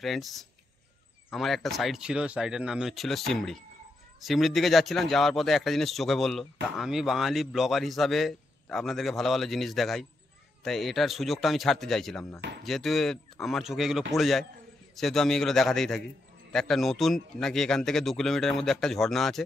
Friends, আমার একটা site ছিল, সাইটের নাম হচ্ছিল সিমড়ি। সিমড়ির দিকে যাচ্ছিলাম, যাওয়ার পথে একটা জিনিস চোখে পড়লো। তা আমি বাঙালি ব্লগার হিসাবে আপনাদেরকে ভালো ভালো জিনিস দেখাই, তাই এটার সুযোগটা আমি ছাড়তে চাইছিলাম না। যেহেতু আমার চোখে এগুলো পড়ে যায়, সেহেতু আমি এগুলো দেখাতেই থাকি। তা একটা নতুন নাকি এখান থেকে 2 কিলোমিটারের মধ্যে একটা ঝর্ণা আছে,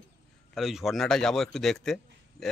তাহলে ওই ঝর্ণাটা যাবো একটু দেখতে।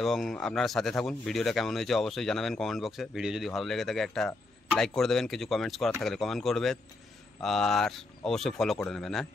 এবং আপনারা সাথে থাকুন। ভিডিওটা কেমন হয়েছে অবশ্যই জানাবেন কমেন্ট বক্সে। ভিডিও যদি ভালো লেগে থাকে একটা লাইক করে দেবেন, কিছু কমেন্টস করার থাকলে কমেন্ট করবেন, আর অবশ্যই ফলো করে নেবেন। হ্যাঁ,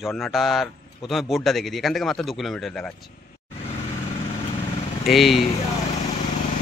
ঝর্ণাটার প্রথমে বোর্ডটা দেখে দিই। এখান থেকে মাত্র 2 কিলোমিটার দেখাচ্ছে। এই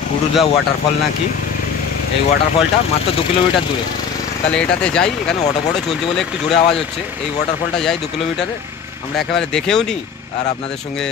কুডুদা ওয়াটারফল নাকি, এই ওয়াটারফলটা মাত্র 2 কিলোমিটার দূরে। তাহলে এটাতে যাই। এখানে অটো বড় চলছে বলে একটু জোরে আওয়াজ হচ্ছে। এই ওয়াটারফলটা যাই 2 কিলোমিটারে, আমরা একেবারে দেখেও নিই, আর আপনাদের সঙ্গে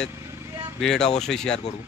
ভিডিওটা অবশ্যই শেয়ার করব।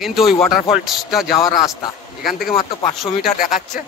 কিন্তু ওই ওয়াটারফলসটা যাওয়ার রাস্তা এখান থেকে মাত্র 500 মিটার দেখাচ্ছে।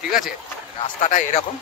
ঠিক আছে, রাস্তাটা এরকম,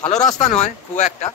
ভালো রাস্তা নয় খুব একটা।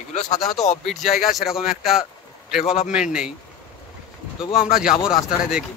এগুলো সাধারণত অফবিট জায়গা, সেরকম একটা ডেভেলপমেন্ট নেই। তবুও আমরা যাবো, রাস্তাটা দেখি।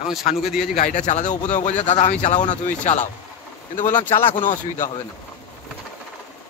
এবং শানুকে দিয়েছি গাড়িটা চালাতে। ও প্রথমে বলছে দাদা আমি চালাবো না, তুমি চালাও। কিন্তু বললাম চালা, কোনো অসুবিধা হবে না।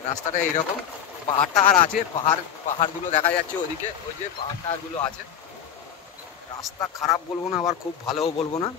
রাস্তাটা এইরকম, পাহাড়টা আর আছে, পাহাড়গুলো দেখা যাচ্ছে ওদিকে, ওই যে পাহাড়গুলো আছে। রাস্তা খারাপ বলবো না, আবার খুব ভালোও বলবো না।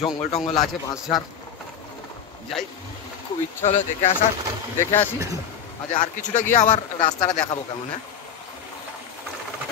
জঙ্গল টঙ্গল আছে, বাঁশঝাড়। যাই, খুব ইচ্ছা হলো দেখে আসি। আচ্ছা, আর কিছুটা গিয়ে আবার রাস্তাটা দেখাবো কেমন। হ্যাঁ,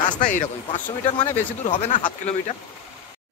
রাস্তা এইরকমই, 500 মিটার মানে বেশি দূর হবে না, ½ কিলোমিটার।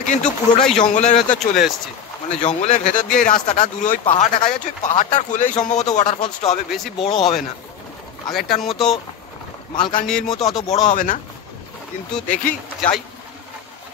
কিন্তু পুরোটাই জঙ্গলের ভেতর চলে এসছে, মানে জঙ্গলের ভেতর দিয়ে রাস্তাটা। দূরে ওই পাহাড় দেখা যাচ্ছে, ওই পাহাড়টার খুলেই সম্ভবত ওয়াটারফলসটা হবে। বেশি বড় হবে না, আগেরটার মতো মালকানগিরির মতো অত বড় হবে না। কিন্তু দেখি যাই।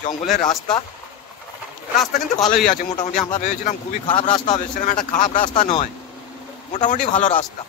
জঙ্গলের রাস্তা কিন্তু ভালোই আছে মোটামুটি। আমরা ভেবেছিলাম খুবই খারাপ রাস্তা হবে, সেরকম একটা খারাপ রাস্তা নয়, মোটামুটি ভালো রাস্তা।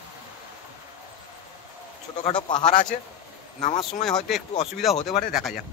ছোটোখাটো পাহাড় আছে, নামার সময় হয়তো একটু অসুবিধা হতে পারে, দেখা যাক।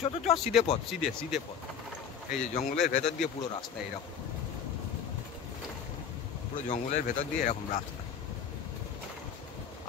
চ সিধে পথ, সিধে পথ। এই যে জঙ্গলের ভেতর দিয়ে পুরো রাস্তা এরকম, পুরো জঙ্গলের ভেতর দিয়ে এরকম রাস্তা।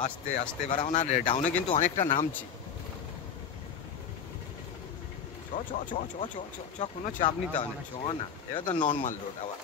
আস্তে আস্তে এবার আমরা ডাউনে কিন্তু অনেকটা নামছি। চ কোনো চাপ নিতে হবে না, চ না। এবার তো নর্মাল রোড। আবার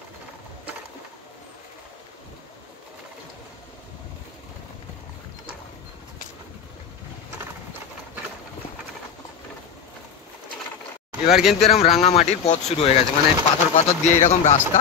এবার কিন্তু এরকম রাঙামাটির পথ শুরু হয়ে গেছে, মানে পাথর দিয়ে এরকম রাস্তা।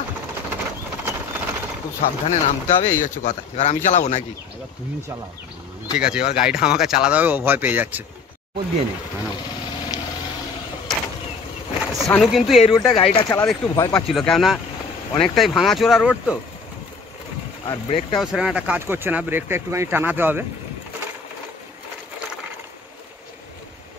খুব সাবধানে নামতে হবে, এই হচ্ছে কথা। এবার আমি চালাবো নাকি? এবার তুমি চালাও। ঠিক আছে, এবার গাড়িটা আমাকে চালাতে হবে, ও ভয় পেয়ে যাচ্ছে। দিয়ে নেই শানু, কিন্তু এই রোডটা গাড়িটা চালাতে একটু ভয় পাচ্ছিল, কেননা অনেকটাই ভাঙাচোরা রোড তো। আর ব্রেকটাও সেরকম একটা কাজ করছে না, ব্রেকটা একটুখানি টানাতে হবে।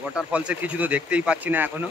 ওয়াটারফলসে কিছু তো দেখতেই পাচ্ছি না এখনো।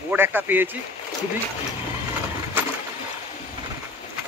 বোর্ড একটা পেয়েছি, খুবই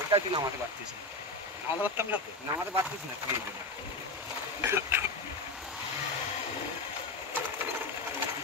ওটা কি নামাতে পারছিস? নামাতে পারছিস না।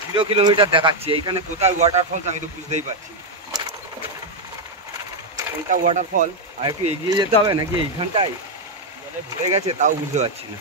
0 কিলোমিটার দেখাচ্ছি। এইখানে কোথায় ওয়াটারফলস আমি তো বুঝতেই পারছি। এইটা ওয়াটারফল, আর একটু এগিয়ে যেতে হবে নাকি এইখানটায় জলে ভরে গেছে, তাও বুঝতে পারছি না।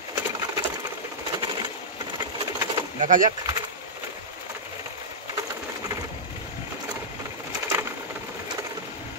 দেখা যাক।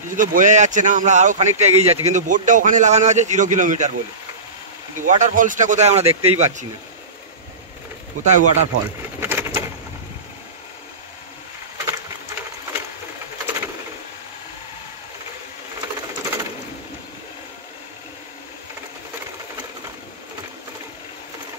কিছু তো বোঝা যাচ্ছে না, আমরা আরো খানিকটা এগিয়ে যাচ্ছি। কিন্তু বোর্ডটা ওখানে লাগানো আছে 0 কিলোমিটার বলে, কিন্তু ওয়াটারফলসটা কোথায় আমরা দেখতেই পাচ্ছি না। কোথায় ওয়াটারফল?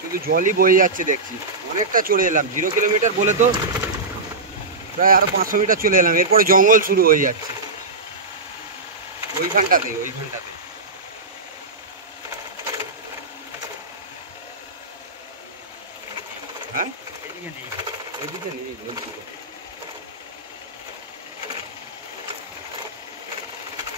শুধু জলই বয়ে যাচ্ছে দেখছি। অনেকটা চলে এলাম, 0 কিলোমিটার বলে তো প্রায় আরো 500 মিটার চলে এলাম। এরপরে জঙ্গল শুরু হয়ে যাচ্ছে ওইখানটাতে। হ্যাঁ, এদিকে নেই বলছি।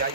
যাই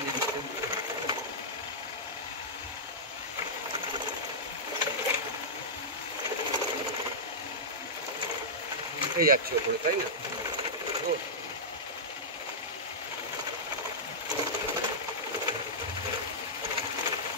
উঠে যাচ্ছে ওপরে, তাই না?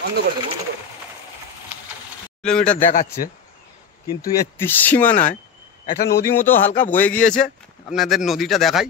বন্ধ করে দে। কিলোমিটার দেখাচ্ছে, কিন্তু এর সীমানায় একটা নদী মতো হালকা বয়ে গিয়েছে, আপনাদের নদীটা দেখাই।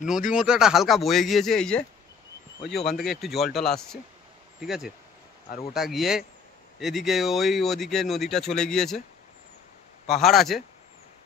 নদী মতো একটা হালকা বয়ে গিয়েছে, এই যে ওই যে ওখান থেকে একটু জল টল আসছে, ঠিক আছে। আর ওটা গিয়ে এদিকে ওদিকে নদীটা চলে গিয়েছে, পাহাড় আছে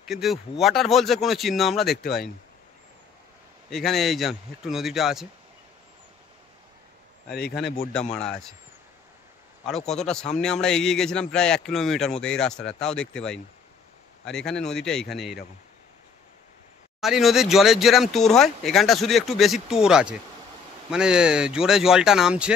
কিন্তু ওয়াটারফলসের কোনো চিহ্ন আমরা দেখতে পাইনি। এখানে এই যে একটু নদীটা আছে, আর এইখানে বোর্ডটা মারা আছে। আরও কতটা সামনে আমরা এগিয়ে গেছিলাম, প্রায় 1 কিলোমিটার মতো এই রাস্তাটা, তাও দেখতে পাইনি। আর এখানে নদীটা এইখানে এইরকম। আর এই নদীর জলের যেরকম তোর হয়, এখানটা শুধু একটু বেশি তোর আছে, মানে জোরে জলটা নামছে।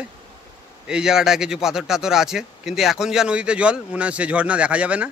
এই জায়গাটায় কিছু পাথর টাথর আছে, কিন্তু এখন যা নদীতে জল মনে হয় সে ঝর্ণা দেখা যাবে না।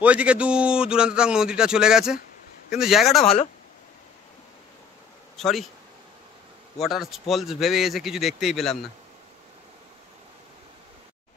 ওইদিকে দূর দূরান্ত তক নদীটা চলে গেছে, কিন্তু জায়গাটা ভালো। সরি, ওয়াটারফলস ভেবে এসে কিছু দেখতেই পেলাম না।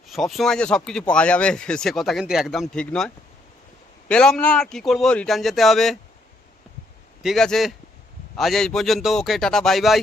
সবসময় যে সব কিছু পাওয়া যাবে সে কথা কিন্তু একদম ঠিক নয়। পেলাম না, কি করব, রিটার্ন যেতে হবে। ঠিক আছে, আজ এই পর্যন্ত। ওকে, টাটা, বাই বাই।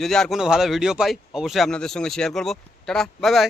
যদি আর কোনো ভালো ভিডিও পাই অবশ্যই আপনাদের সঙ্গে শেয়ার করব। Tata, bye bye.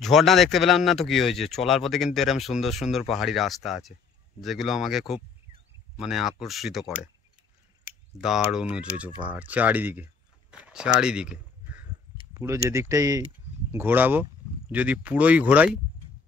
ঝর্ণা দেখতে পেলাম না তো কি হয়েছে, চলার পথে কিন্তু এরকম সুন্দর সুন্দর পাহাড়ি রাস্তা আছে, যেগুলো আমাকে খুব মানে আকর্ষিত করে। দারুণ উঁচু উঁচু পাহাড় চারিদিকে, চারিদিকে পুরো যেদিকটাই ঘোরাবো, যদি পুরোই ঘোরাই,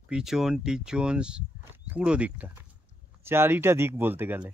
পিছন টিছন পুরো দিকটা, চারিটা দিক বলতে গেলে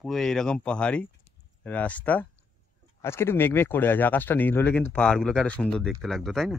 পুরো এইরকম পাহাড়ি রাস্তা। আজকে একটু মেঘমেঘ করে আছে, আকাশটা নীল হলে কিন্তু পাহাড়গুলোকে আরও সুন্দর দেখতে লাগতো, তাই না?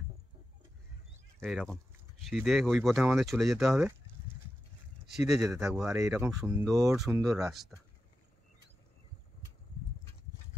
এইরকম সিধে ওই পথে আমাদের চলে যেতে হবে, সিধে যেতে থাকবো। আর এইরকম সুন্দর সুন্দর রাস্তা,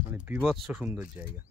মানে বিভৎস সুন্দর জায়গা।